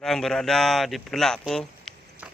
Sekarang berada di Perlak apa?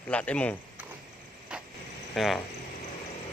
Perlak Timur. Ya.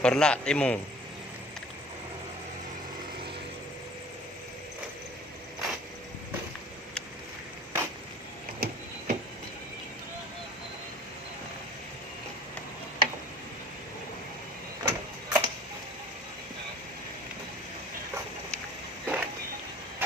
Perlak Timur.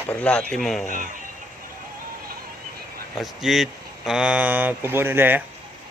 Perlak Timur. Masjid Kebun Ileh.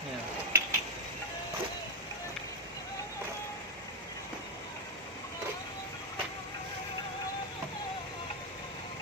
Ya.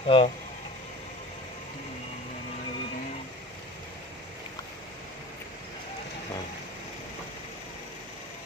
Oh.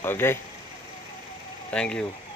Okay. Thank you.